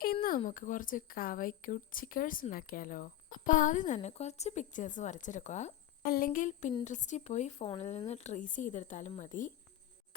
ഇന്ന് നമുക്ക് കുറച്ച് കാവൈ ക്യൂട്ട് സ്റ്റിക്കേഴ്സ് ഉണ്ടാക്കിയാലോ? അപ്പോൾ ആദ്യം തന്നെ കുറച്ച് പിക്ചേഴ്സ് വരച്ചെടുക്കുക. അല്ലെങ്കിൽ പിൻട്രസ്റ്റിൽ പോയി ഫോണിൽ നിന്ന് ട്രേസ് ചെയ്തെടുത്താലും മതി.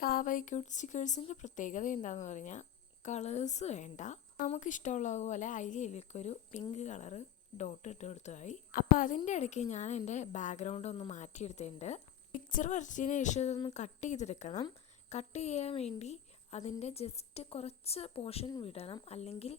കാവൈ ക്യൂട്ട് സ്റ്റിക്കേഴ്സിൻ്റെ പ്രത്യേകത എന്താണെന്ന് പറഞ്ഞാൽ കളേഴ്സ് വേണ്ട. നമുക്ക് ഇഷ്ടമുള്ളത് പോലെ അതിലേക്കൊരു പിങ്ക് കളറ് ഡോട്ട് ഇട്ട് കൊടുത്തതായി. അപ്പോൾ അതിൻ്റെ ഇടയ്ക്ക് ഞാൻ എൻ്റെ ബാക്ക്ഗ്രൗണ്ട് ഒന്ന് മാറ്റിയെടുത്തിട്ടുണ്ട്. പിക്ചർ വരച്ചതിന് ശേഷം ഇതൊന്ന് കട്ട് ചെയ്തെടുക്കണം. കട്ട് ചെയ്യാൻ വേണ്ടി അതിൻ്റെ ജസ്റ്റ് കുറച്ച് പോർഷൻ വിടണം, അല്ലെങ്കിൽ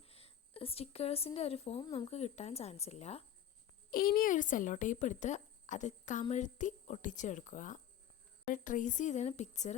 സ്റ്റിക്കേഴ്സിൻ്റെ ഒരു ഫോം നമുക്ക് കിട്ടാൻ ചാൻസ് ഇല്ല. ഇനി ഒരു സെല്ലോ ടേപ്പ് എടുത്ത് അത് കമഴ്ത്തി ഒട്ടിച്ചെടുക്കുക. ട്രേസ് ചെയ്തതിന് പിക്ചർ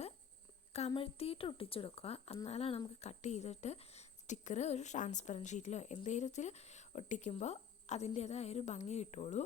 കമഴ്ത്തിയിട്ട് ഒട്ടിച്ചെടുക്കുക. എന്നാലാണ് നമുക്ക് കട്ട് ചെയ്തിട്ട് സ്റ്റിക്കർ ഒരു ട്രാൻസ്പെറൻറ്റ് ഷീറ്റിലോ എന്തെങ്കിലും ഒട്ടിക്കുമ്പോൾ അതിൻ്റേതായ ഒരു ഭംഗി കിട്ടുള്ളൂ.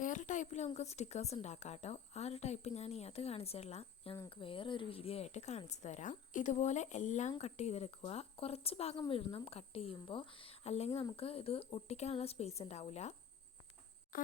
വേറെ ടൈപ്പിൽ നമുക്ക് സ്റ്റിക്കേഴ്സ് ഉണ്ടാക്കാം കേട്ടോ. ആ ഒരു ടൈപ്പ് ഞാൻ ഇതിനകത്ത് കാണിച്ചിട്ടില്ല. ഞാൻ നിങ്ങൾക്ക് വേറെ ഒരു വീഡിയോ ആയിട്ട് കാണിച്ചു തരാം. ഇതുപോലെ എല്ലാം കട്ട് ചെയ്തെടുക്കുക. കുറച്ച് ഭാഗം വിടണം കട്ട് ചെയ്യുമ്പോൾ, അല്ലെങ്കിൽ നമുക്ക് ഇത് ഒട്ടിക്കാനുള്ള സ്പേസ് ഉണ്ടാവില്ല.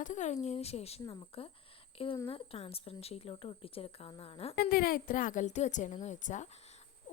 അത് കഴിഞ്ഞതിന് ശേഷം നമുക്ക് ഇതൊന്ന് ട്രാൻസ്പെറൻറ്റ് ഷീറ്റിലോട്ട് ഒട്ടിച്ചെടുക്കാവുന്നതാണ്. എന്തിനാണ് ഇത്ര അകലത്തി വെച്ചതെന്ന് വെച്ചാൽ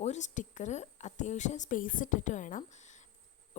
ഒരു സ്റ്റിക്കർ അത്യാവശ്യം സ്പേസ് ഇട്ടിട്ട് വേണം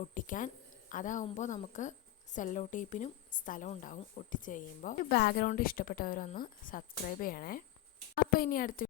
ഒട്ടിക്കാൻ. അതാവുമ്പോൾ നമുക്ക് സെല്ലോ ടേപ്പിനും സ്ഥലം ഉണ്ടാവും ഒട്ടിച്ച് കഴിയുമ്പോൾ. ബാക്ക്ഗ്രൗണ്ട് ഇഷ്ടപ്പെട്ടവരൊന്ന് സബ്സ്ക്രൈബ് ചെയ്യണേ. അപ്പോൾ ഇനി അടുത്ത